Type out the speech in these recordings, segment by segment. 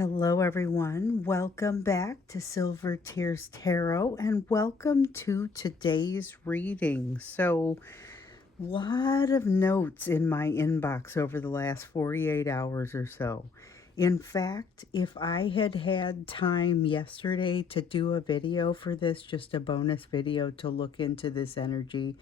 Hello, everyone. Welcome back to Silver Tears Tarot and welcome to today's reading. So, lot of notes in my inbox over the last 48 hours or so. In fact, if I had had time yesterday to do a video for this, just a bonus video to look into this energy,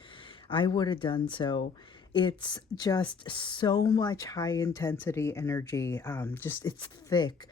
I would have done so. It's just so much high intensity energy. It's thick.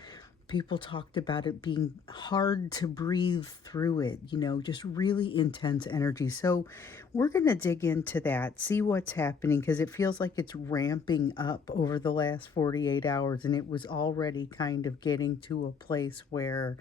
People talked about it being hard to breathe through it, just really intense energy. So we're going to dig into that, see what's happening, because it feels like it's ramping up over the last 48 hours, and it was already kind of getting to a place where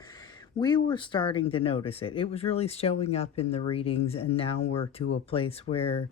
we were starting to notice it. It was really showing up in the readings, and now we're to a place where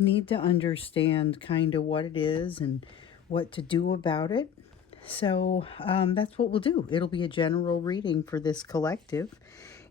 need to understand kind of what it is and what to do about it. So that's what we'll do. It'll be a general reading for this collective.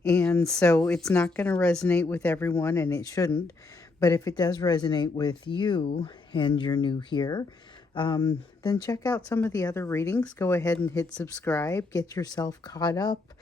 And so it's not going to resonate with everyone, and it shouldn't. But if it does resonate with you and you're new here, then check out some of the other readings. Go ahead and hit subscribe. Get yourself caught up.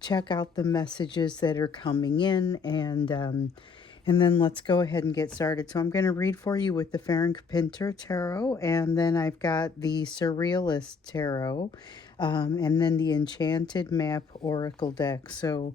Check out the messages that are coming in, and then let's go ahead and get started. So I'm going to read for you with the Ferenc Pinter Tarot, and then I've got the Surrealist Tarot, and then the Enchanted Map Oracle deck. So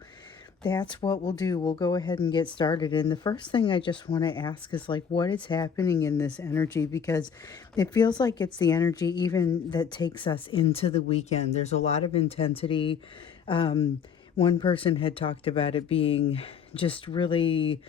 that's what we'll do. We'll go ahead and get started. And the first thing I just want to ask is what is happening in this energy? Because it feels like it's the energy even that takes us into the weekend. There's a lot of intensity. One person had talked about it being just really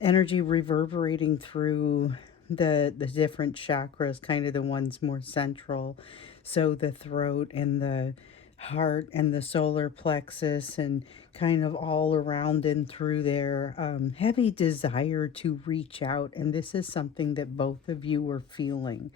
energy reverberating through the different chakras, kind of the ones more central. So the throat and the heart and the solar plexus, and kind of all around and through there. Heavy desire to reach out, and this is something that both of you are feeling.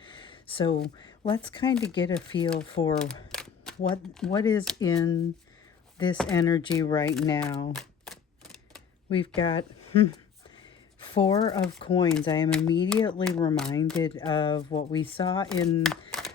So let's kind of get a feel for what is in this energy right now. We've got Four of Coins. I am immediately reminded of what we saw in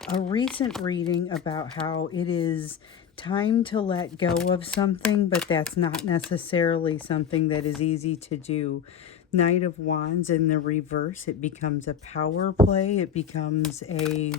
a recent reading about how it is time to let go of something, but that's not necessarily something that is easy to do. Knight of Wands in the reverse, it becomes a power play. It becomes a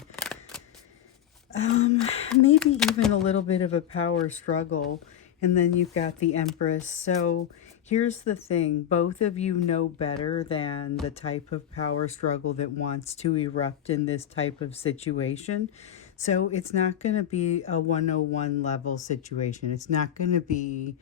maybe even a little bit of a power struggle. And then you've got the Empress. So here's the thing. Both of you know better than the type of power struggle that wants to erupt in this type of situation. So it's not going to be a 101 level situation. It's not going to be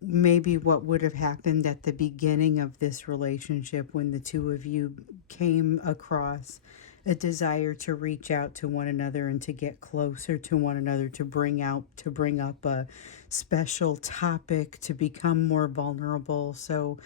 maybe what would have happened at the beginning of this relationship when the two of you came across a desire to reach out to one another and to get closer to one another, to bring up a special topic, to become more vulnerable. So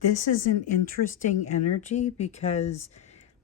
this is an interesting energy because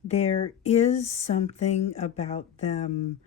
there is something about them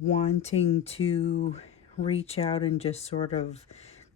wanting to reach out and just sort of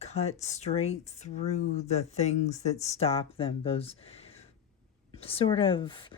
cut straight through the things that stop them, those sort of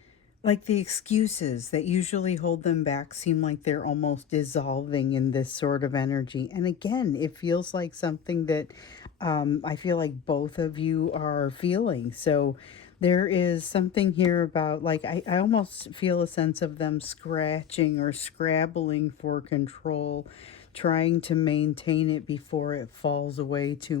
like the excuses that usually hold them back seem like they're almost dissolving in this sort of energy. And again, it feels like something that I feel like both of you are feeling. So there is something here about, I almost feel a sense of them scratching or scrabbling for control, trying to maintain it before it falls away too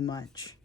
much.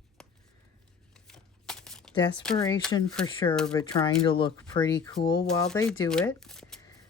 Desperation for sure, but trying to look pretty cool while they do it.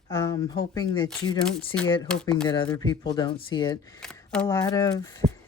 Hoping that you don't see it, hoping that other people don't see it. A lot of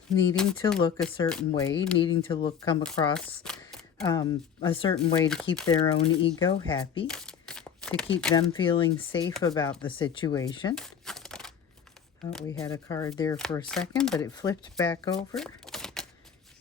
needing to look a certain way, needing to come across a certain way to keep their own ego happy, to keep them feeling safe about the situation. Oh, we had a card there for a second, but it flipped back over.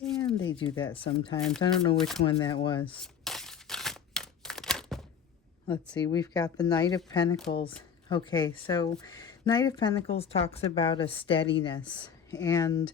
And they do that sometimes. I don't know which one that was. Let's see. We've got the Knight of Pentacles. Okay, so Knight of Pentacles talks about a steadiness. And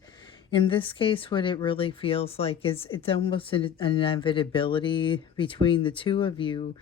in this case, what it really feels like is it's almost an inevitability between the two of you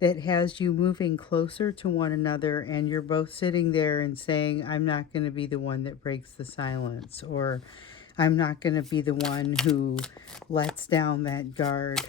that has you moving closer to one another, and you're both sitting there and saying, I'm not going to be the one that breaks the silence, or I'm not going to be the one who lets down that guard.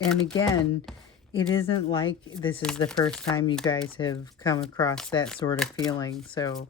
And again, it isn't like this is the first time you guys have come across that sort of feeling. So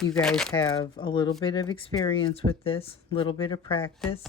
you guys have a little bit of experience with this, a little bit of practice.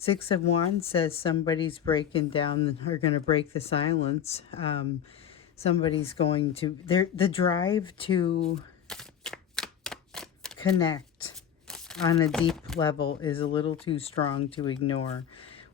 Six of Wands says somebody's breaking down or going to break the silence. Somebody's going to, the drive to connect on a deep level is a little too strong to ignore.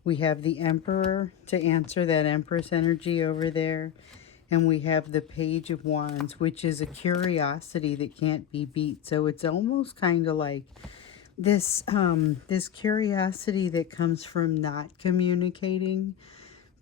We have the Emperor to answer that Empress energy over there. And we have the Page of Wands, which is a curiosity that can't be beat. So it's almost kind of like this curiosity that comes from not communicating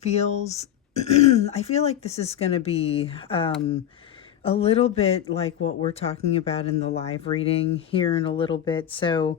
feels I feel like this is going to be a little bit like what we're talking about in the live reading here in a little bit. So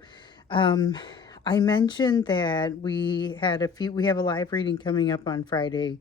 I mentioned that we have a live reading coming up on Friday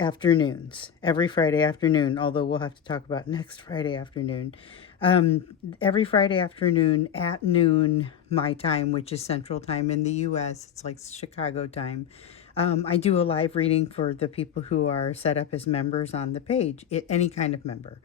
afternoons, every Friday afternoon, although we'll have to talk about next Friday afternoon. Every Friday afternoon at noon, my time, which is Central Time in the US, it's like Chicago time. I do a live reading for the people who are set up as members on the page, any kind of member.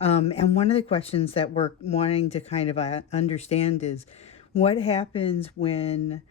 And one of the questions that we're wanting to kind of understand is what happens when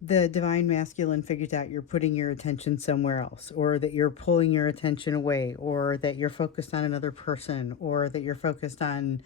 the divine masculine figures out you're putting your attention somewhere else, or that you're pulling your attention away, or that you're focused on another person, or that you're focused on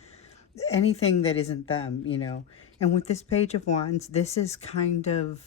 anything that isn't them, you know. And with this Page of Wands, this is kind of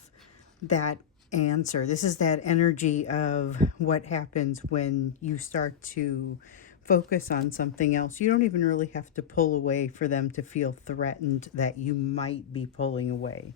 that answer. This is that energy of what happens when you start to focus on something else. You don't even really have to pull away for them to feel threatened that you might be pulling away.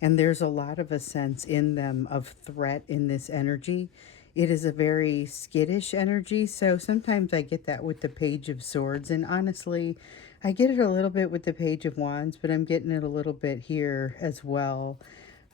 And there's a lot of a sense in them of threat in this energy. It is a very skittish energy. So sometimes I get that with the Page of Swords. And honestly, I get it a little bit with the Page of Wands, but I'm getting it a little bit here as well.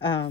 I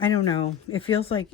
don't know. It feels like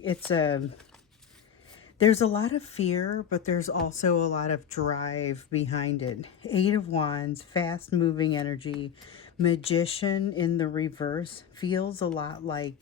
there's a lot of fear, but there's also a lot of drive behind it. Eight of Wands, fast moving energy. Magician in the reverse feels a lot like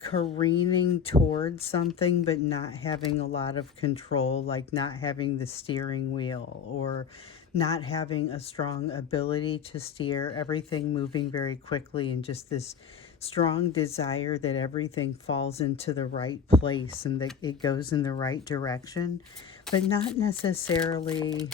careening towards something, but not having a lot of control, like not having the steering wheel, or not having a strong ability to steer, everything moving very quickly, and just this strong desire that everything falls into the right place and that it goes in the right direction, but not necessarily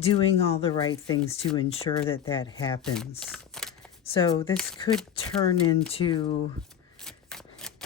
doing all the right things to ensure that that happens. So this could turn into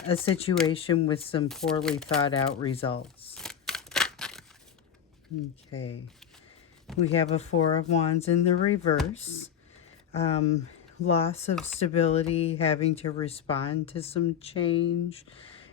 a situation with some poorly thought out results. Okay. We have a Four of Wands in the reverse. Loss of stability, having to respond to some change.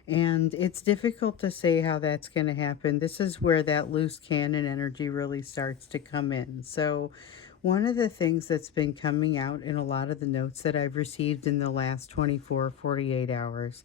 And it's difficult to say how that's going to happen. This is where that loose cannon energy really starts to come in. So one of the things that's been coming out in a lot of the notes that I've received in the last 24, 48 hours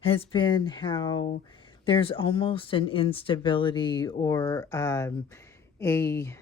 has been how there's almost an instability or a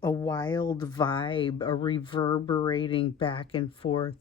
wild vibe, a reverberating back and forth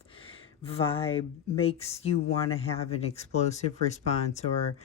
vibe makes you want to have an explosive response, or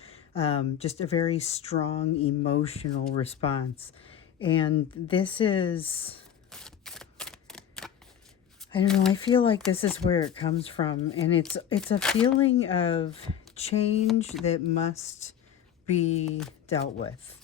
just a very strong emotional response. And this is, I don't know, I feel like this is where it comes from. And it's a feeling of change that must be dealt with.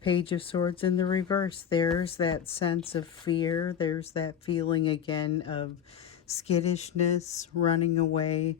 Page of Swords in the reverse. There's that sense of fear. There's that feeling again of skittishness, running away.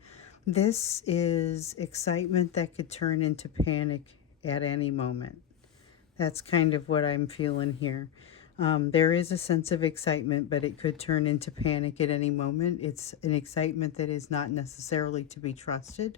This is excitement that could turn into panic at any moment. That's kind of what I'm feeling here. There is a sense of excitement, but it could turn into panic at any moment. It's an excitement that is not necessarily to be trusted.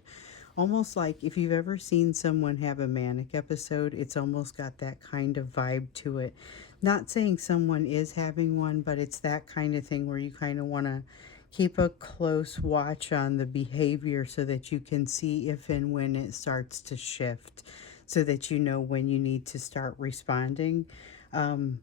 Almost like if you've ever seen someone have a manic episode, it's almost got that kind of vibe to it. Not saying someone is having one, but it's that kind of thing where you kind of want to keep a close watch on the behavior so that you can see if and when it starts to shift. so that you know when you need to start responding. Um,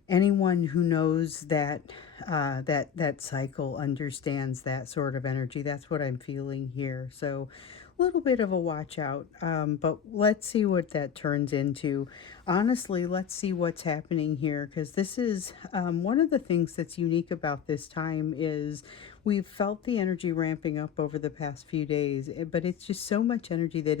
Anyone who knows that that cycle understands that sort of energy. That's what I'm feeling here. So a little bit of a watch out, but let's see what that turns into. Honestly, let's see what's happening here, because this is one of the things that's unique about this time is we've felt the energy ramping up over the past few days, but it's just so much energy that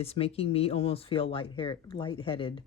it's making me almost feel lightheaded.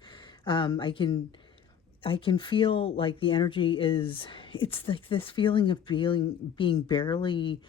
Um, I can feel like the energy is, it's like this feeling of being barely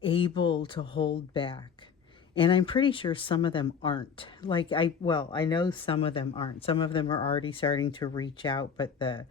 able to hold back. And I'm pretty sure some of them aren't. I know some of them aren't. Some of them are already starting to reach out, but the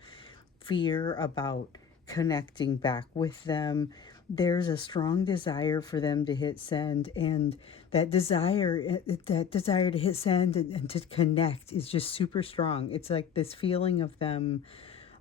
fear about connecting back with them, there's a strong desire for them to hit send, and that desire to hit send and to connect is just super strong. It's like this feeling of them,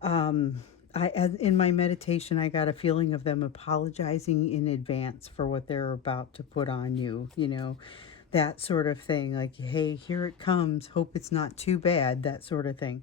in my meditation, I got a feeling of them apologizing in advance for what they're about to put on you, that sort of thing. Like, hey, here it comes. Hope it's not too bad, that sort of thing.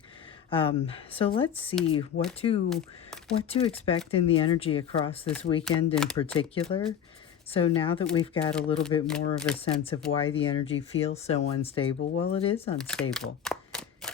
So let's see what to expect in the energy across this weekend in particular. So now that we've got a little bit more of a sense of why the energy feels so unstable, well, it is unstable.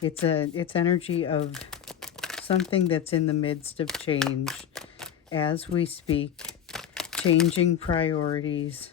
It's energy of something that's in the midst of change as we speak, changing priorities.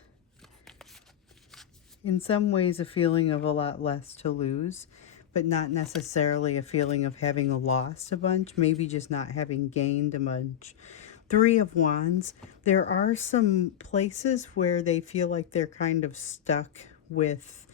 In some ways, a feeling of a lot less to lose, but not necessarily a feeling of having lost a bunch, maybe just not having gained a bunch. Three of Wands, there are some places where they feel like they're kind of stuck with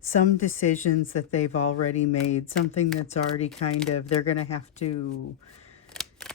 some decisions that they've already made, something that's already they're going to have to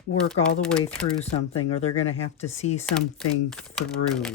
work all the way through something, or they're going to have to see something through.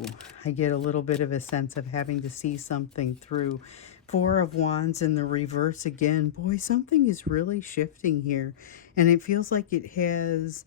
I get a little bit of a sense of having to see something through. Four of Wands in the reverse again. Boy, something is really shifting here. And it feels like it's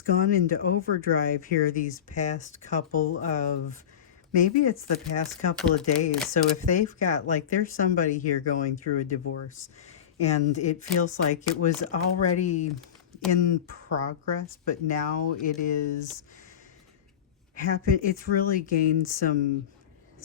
gone into overdrive here these past couple of, maybe it's the past couple of days. So if they've got, there's somebody here going through a divorce, and it feels like it was already in progress, but now it's really gained some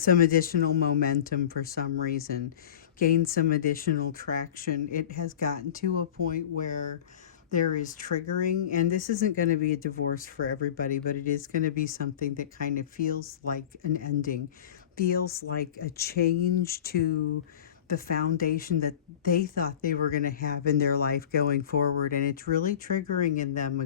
additional momentum for some reason, gained some additional traction. It has gotten to a point where there is triggering, and this isn't going to be a divorce for everybody, but it is going to be something that kind of feels like an ending, feels like a change to the foundation that they thought they were going to have in their life going forward. And it's really triggering in them a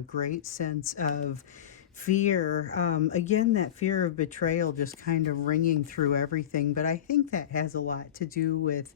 great sense of fear. Again, that fear of betrayal just kind of ringing through everything. But I think that has a lot to do with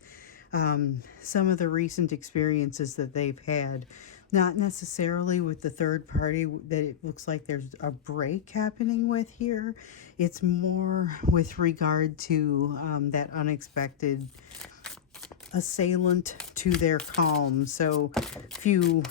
some of the recent experiences that they've had. Not necessarily with the third party that it looks like there's a break happening with here. It's more with regard to that unexpected assailant to their calm. So a few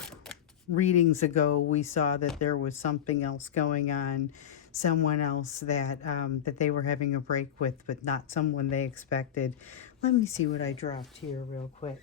readings ago, we saw that there was something else going on, someone else that they were having a break with, but not someone they expected. Let me see what I dropped here real quick.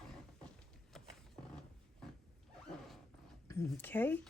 Okay,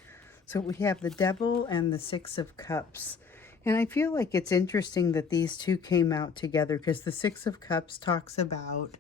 so we have the Devil and the Six of Cups. And I feel like it's interesting that these two came out together, because the Six of Cups talks about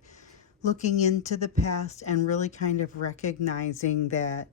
looking into the past and really kind of recognizing that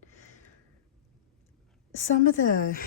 some of the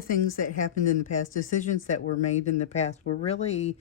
things that happened in the past, decisions that were made in the past, were really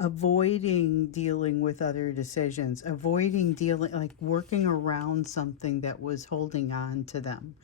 avoiding dealing with other decisions, avoiding dealing, like working around something that was holding on to them,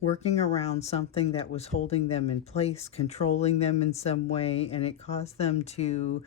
working around something that was holding them in place, controlling them in some way, and it caused them to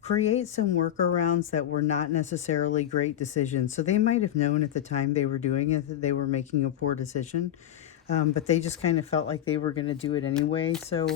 create some workarounds that were not necessarily great decisions. So they might have known at the time they were doing it that they were making a poor decision, but they just kind of felt like they were going to do it anyway. So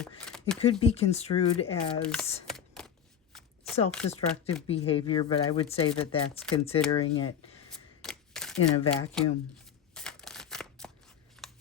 it could be construed as self-destructive behavior, but I would say that that's considering it in a vacuum.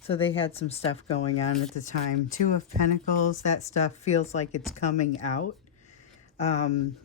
So they had some stuff going on at the time. Two of Pentacles, that stuff feels like it's coming out.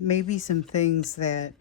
Maybe some things that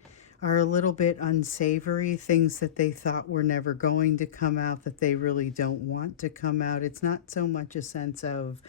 are a little bit unsavory, things that they thought were never going to come out that they really don't want to come out. It's not so much a sense of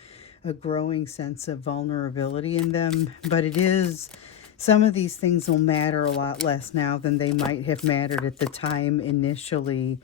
a growing sense of vulnerability in them, but it is, some of these things will matter a lot less now than they might have mattered at the time initially,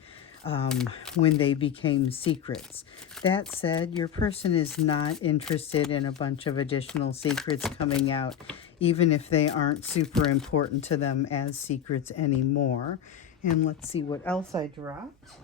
when they became secrets. That said, your person is not interested in a bunch of additional secrets coming out, even if they aren't super important to them as secrets anymore. And let's see what else I dropped.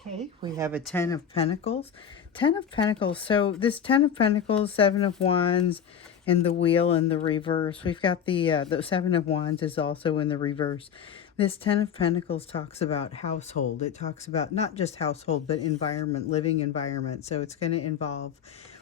Okay, we have a Ten of Pentacles. Ten of Pentacles. So this Ten of Pentacles, Seven of Wands, and the Wheel in the reverse. We've got the Seven of Wands is also in the reverse. This Ten of Pentacles talks about household. It talks about not just household, but environment, living environment. So it's going to involve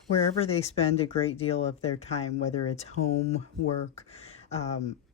wherever they spend a great deal of their time, whether it's home, work,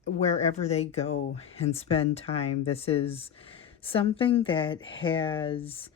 wherever they go and spend time. This is something that has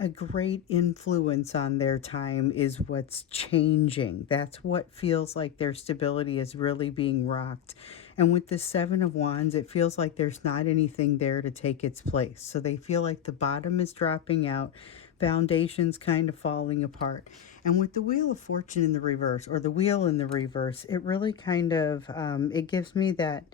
a great influence on their time, is what's changing. That's what feels like their stability is really being rocked. And with the Seven of Wands, it feels like there's not anything there to take its place. So they feel like the bottom is dropping out, foundation's kind of falling apart. And with the Wheel of Fortune in the reverse, or the Wheel in the reverse, it really kind of, it gives me that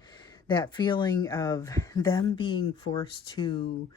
feeling of them being forced to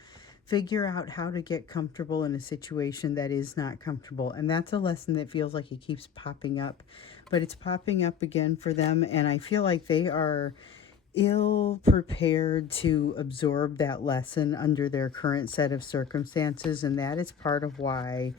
figure out how to get comfortable in a situation that is not comfortable. And that's a lesson that feels like it keeps popping up, but it's popping up again for them. And I feel like they are ill prepared to absorb that lesson under their current set of circumstances. And that is part of why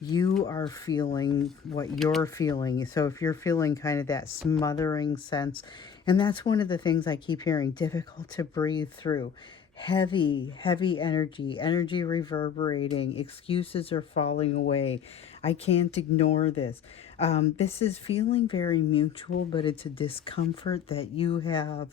you are feeling what you're feeling. So if you're feeling kind of that smothering sense, and that's one of the things I keep hearing, difficult to breathe through, heavy energy reverberating, excuses are falling away, I can't ignore this. This is feeling very mutual, but it's a discomfort that you have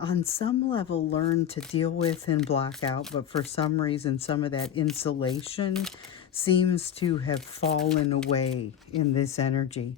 on some level learned to deal with and block out, but for some reason some of that insulation seems to have fallen away in this energy.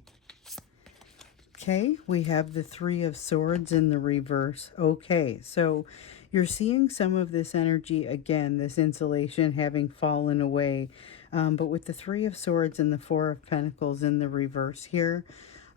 Okay, we have the Three of Swords in the reverse. Okay, so you're seeing some of this energy again, this insulation having fallen away. But with the Three of Swords and the Four of Pentacles in the reverse here,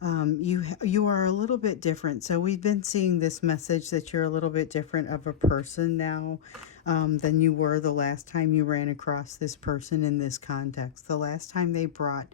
you are a little bit different. So we've been seeing this message that you're a little bit different of a person now than you were the last time you ran across this person in this context. The last time they brought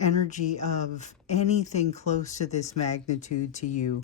energy of anything close to this magnitude to you,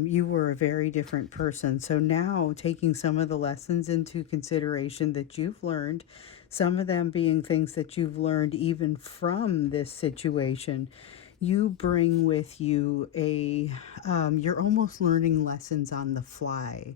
you were a very different person. So now, taking some of the lessons into consideration that you've learned, some of them being things that you've learned even from this situation, you bring with you you're almost learning lessons on the fly.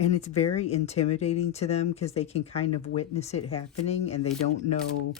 And it's very intimidating to them because they can kind of witness it happening and they don't know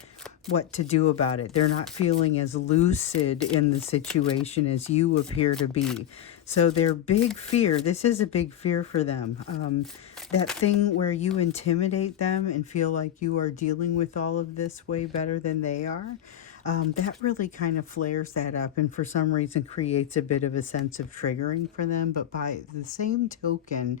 what to do about it. They're not feeling as lucid in the situation as you appear to be. So their big fear, this is a big fear for them. That thing where you intimidate them and feel like you are dealing with all of this way better than they are, that really kind of flares that up and for some reason creates a bit of a sense of triggering for them. But by the same token,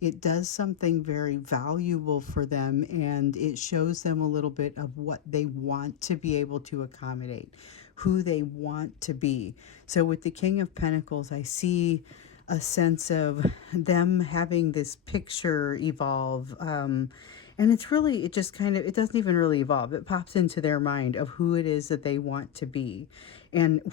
it does something very valuable for them, and it shows them a little bit of what they want to be able to accommodate, who they want to be. So with the King of Pentacles, I see a sense of them having this picture evolve, and it's really, it just kind of, it doesn't even really evolve. It pops into their mind of who it is that they want to be and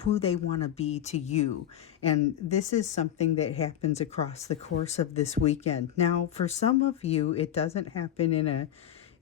who they want to be to you. And this is something that happens across the course of this weekend. Now, for some of you, it doesn't happen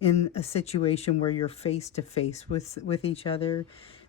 in a situation where you're face to face with each other.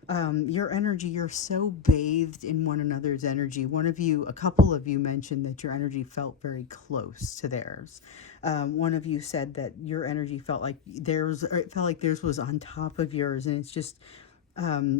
Your energy, you're so bathed in one another's energy. A couple of you mentioned that your energy felt very close to theirs. One of you said that your energy felt like theirs, or it felt like theirs was on top of yours, and it's just,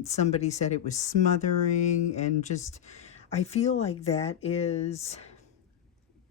somebody said it was smothering, and just, I feel like that is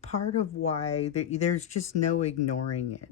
part of why there's just no ignoring it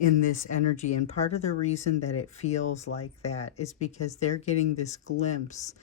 in this energy. And part of the reason that it feels like that is because they're getting this glimpse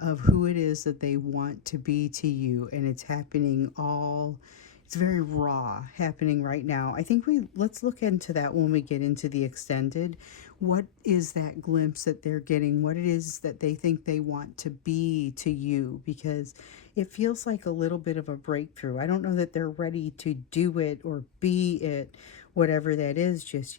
of who it is that they want to be to you, and it's happening all it's very raw happening right now. I think let's look into that when we get into the extended. What is that glimpse that they're getting? What it is that they think they want to be to you? Because it feels like a little bit of a breakthrough. I don't know that they're ready to do it or be it, whatever that is, just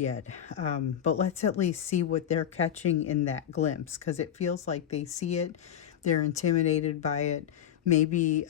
yet. But let's at least see what they're catching in that glimpse, because it feels like they see it, they're intimidated by it. Maybe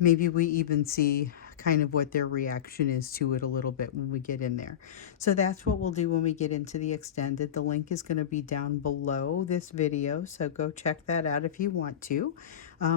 we even see kind of what their reaction is to it a little bit when we get in there. So that's what we'll do when we get into the extended. The link is going to be down below this video, so go check that out if you want to.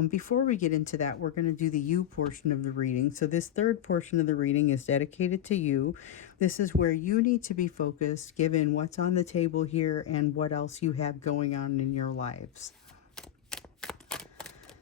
Before we get into that, we're going to do the you portion of the reading. So this third portion of the reading is dedicated to you. This is where you need to be focused given what's on the table here and what else you have going on in your lives.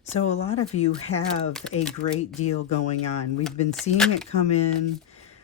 So a lot of you have a great deal going on. We've been seeing it come in.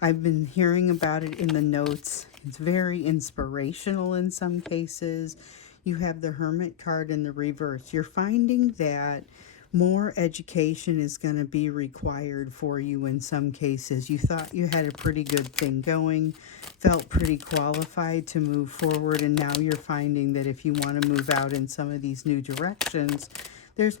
I've been hearing about it in the notes. It's very inspirational in some cases. You have the Hermit card in the reverse. You're finding that more education is going to be required for you in some cases. You thought you had a pretty good thing going, felt pretty qualified to move forward, and now you're finding that if you want to move out in some of these new directions, there's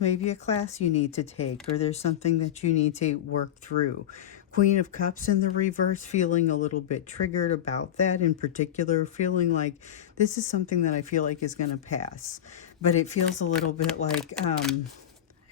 maybe a class you need to take, or there's something that you need to work through. Queen of Cups in the reverse, feeling a little bit triggered about that in particular, feeling like this is something that I feel like is going to pass. But it feels a little bit like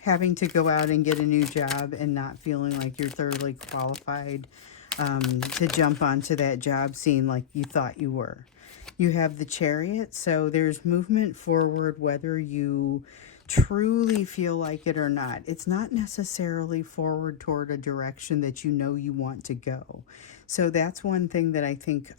having to go out and get a new job and not feeling like you're thoroughly qualified to jump onto that job scene like you thought you were. You have the Chariot, so there's movement forward whether you truly feel like it or not. It's not necessarily forward toward a direction that you know you want to go. So that's one thing that I think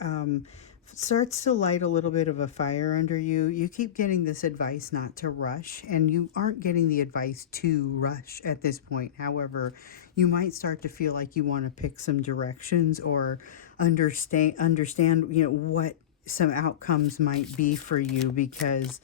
starts to light a little bit of a fire under you. You keep getting this advice not to rush, and you aren't getting the advice to rush at this point. However, you might start to feel like you want to pick some directions or understand, what some outcomes might be for you, because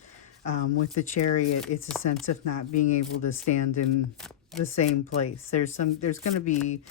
with the Chariot, it's a sense of not being able to stand in the same place. There's going to be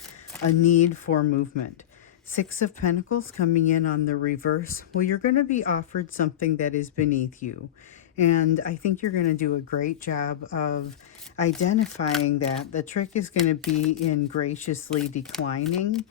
a need for movement. Six of Pentacles coming in on the reverse. Well, you're going to be offered something that is beneath you. And I think you're going to do a great job of identifying that. The trick is going to be in graciously declining.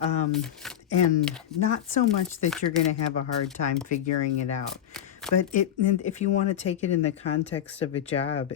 And not so much that you're going to have a hard time figuring it out. But if you want to take it in the context of a job,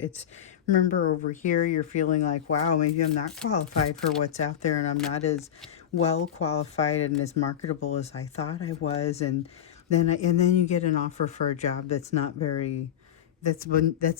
remember over here, you're feeling like, wow, maybe I'm not qualified for what's out there, and I'm not as well qualified and as marketable as I thought I was. And then you get an offer for a job that's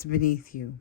beneath you.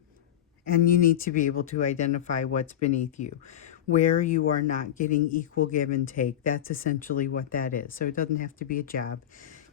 And you need to be able to identify what's beneath you, where you are not getting equal give and take. That's essentially what that is. So it doesn't have to be a job.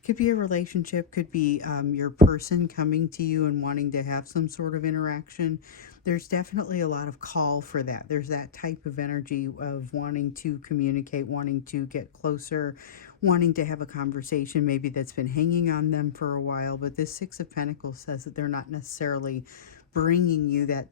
Could be a relationship, could be your person coming to you and wanting to have some sort of interaction. There's definitely a lot of call for that. There's that type of energy of wanting to communicate, wanting to get closer, wanting to have a conversation maybe that's been hanging on them for a while. But this Six of Pentacles says that they're not necessarily bringing you that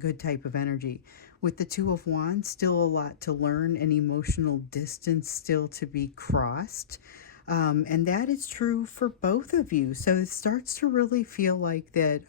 good type of energy. With the Two of Wands, still a lot to learn, and emotional distance still to be crossed. And that is true for both of you. So it starts to really feel like that,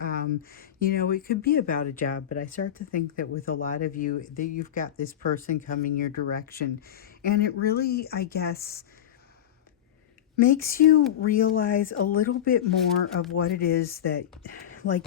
it could be about a job, but I start to think that with a lot of you, that you've got this person coming your direction. And it really, I guess, makes you realize a little bit more of what it is that,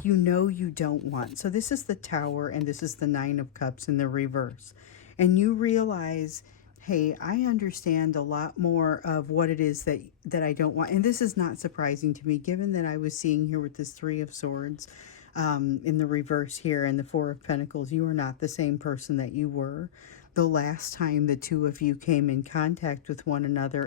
you don't want. So this is the Tower, and this is the Nine of Cups in the reverse. And you realize, hey, I understand a lot more of what it is that I don't want. And this is not surprising to me, given that I was seeing here with this Three of Swords in the reverse here and the Four of Pentacles. You are not the same person that you were the last time the two of you came in contact with one another.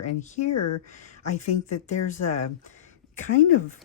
And here, I think that there's a kind of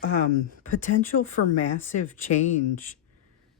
potential for massive change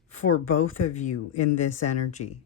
for both of you in this energy.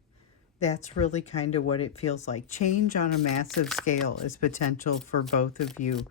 That's really kind of what it feels like. Change on a massive scale is potential for both of you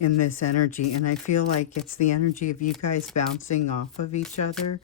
in this energy. And I feel like it's the energy of you guys bouncing off of each other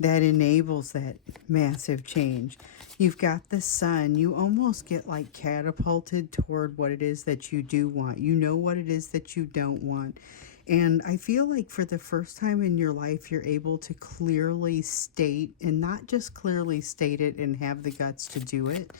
that enables that massive change. You've got the sun. You almost get like catapulted toward what it is that you do want. You know what it is that you don't want. And I feel like for the first time in your life, you're able to clearly state, and not just clearly state it and have the guts to do it,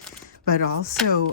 but also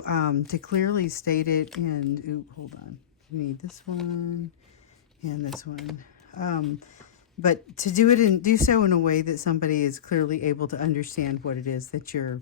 to clearly state it and, ooh, hold on. You need this one and this one. But to do it and do so in a way that somebody is clearly able to understand what it is that you're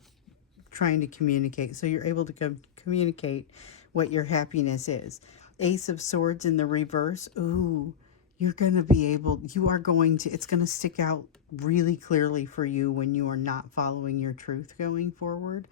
trying to communicate. So you're able to communicate what your happiness is. Ace of Swords in the reverse. Ooh, you're going to be able, you are going to, it's going to stick out really clearly for you when you are not following your truth going forward.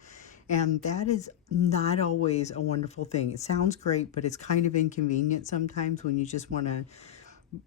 And that is not always a wonderful thing. It sounds great, but it's kind of inconvenient sometimes when you just want to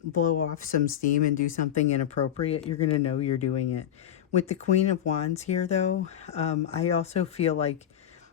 blow off some steam and do something inappropriate. You're going to know you're doing it. With the Queen of Wands here, though, I also feel like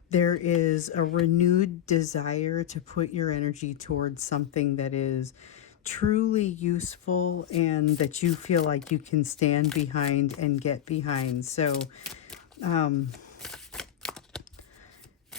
there is a renewed desire to put your energy towards something that is truly useful and that you feel like you can stand behind and get behind. So,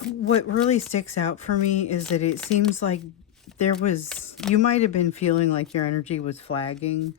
what really sticks out for me is that it seems like you might have been feeling like your energy was flagging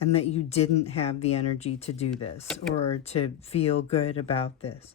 and that you didn't have the energy to do this or to feel good about this.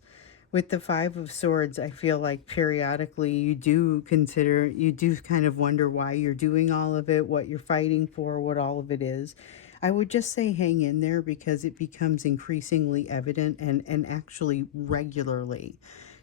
With the Five of Swords, I feel like periodically you do kind of wonder why you're doing all of it, what you're fighting for, what all of it is. I would just say hang in there because it becomes increasingly evident and actually regularly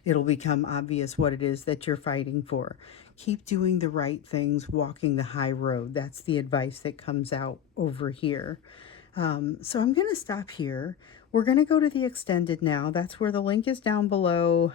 it'll become obvious what it is that you're fighting for. Keep doing the right things, walking the high road. That's the advice that comes out over here. So I'm going to stop here. We're going to go to the extended now. That's where the link is down below.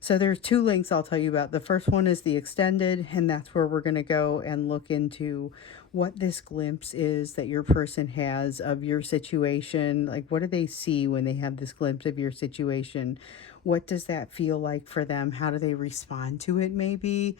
So there's two links I'll tell you about. The first one is the extended, and that's where we're going to go and look into what this glimpse is that your person has of your situation. Like, what do they see when they have this glimpse of your situation? What does that feel like for them? How do they respond to it, maybe?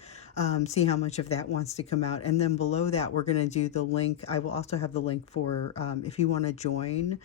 See how much of that wants to come out. And then below that, we're going to do the link. I will also have the link for if you want to join.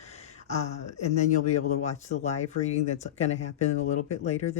And then you'll be able to watch the live reading that's going to happen a little bit later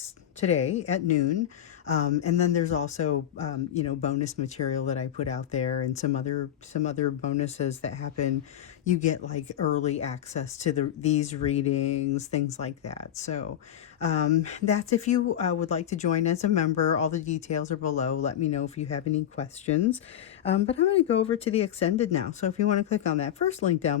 today at noon. And then there's also, bonus material that I put out there and some other bonuses that happen. You get like early access to these readings, things like that. So that's if you would like to join as a member. All the details are below. Let me know if you have any questions. But I'm going to go over to the extended now. So if you want to click on that first link down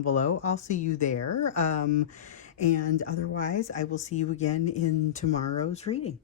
below, I'll see you there. And otherwise, I will see you again in tomorrow's reading.